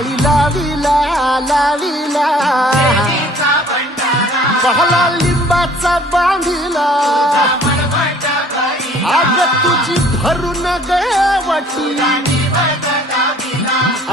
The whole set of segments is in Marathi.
माळी लाविला लाविला पहला लिंबाचा बांधिला आग तुझी भरून गवटी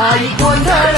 आई गोंधळ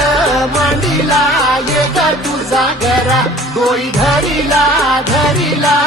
मांडीला ये ग तुझा घरा डोई धरीला धरीला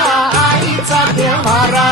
आईचा देवारा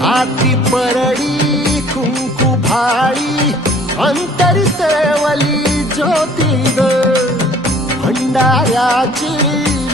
हाती परडी कुंकू भाळी अंतरी तेवली ज्योती ग भंडाऱ्याची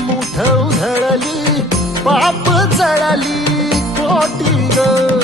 मुठ उधळली पाप जळली कोटी ग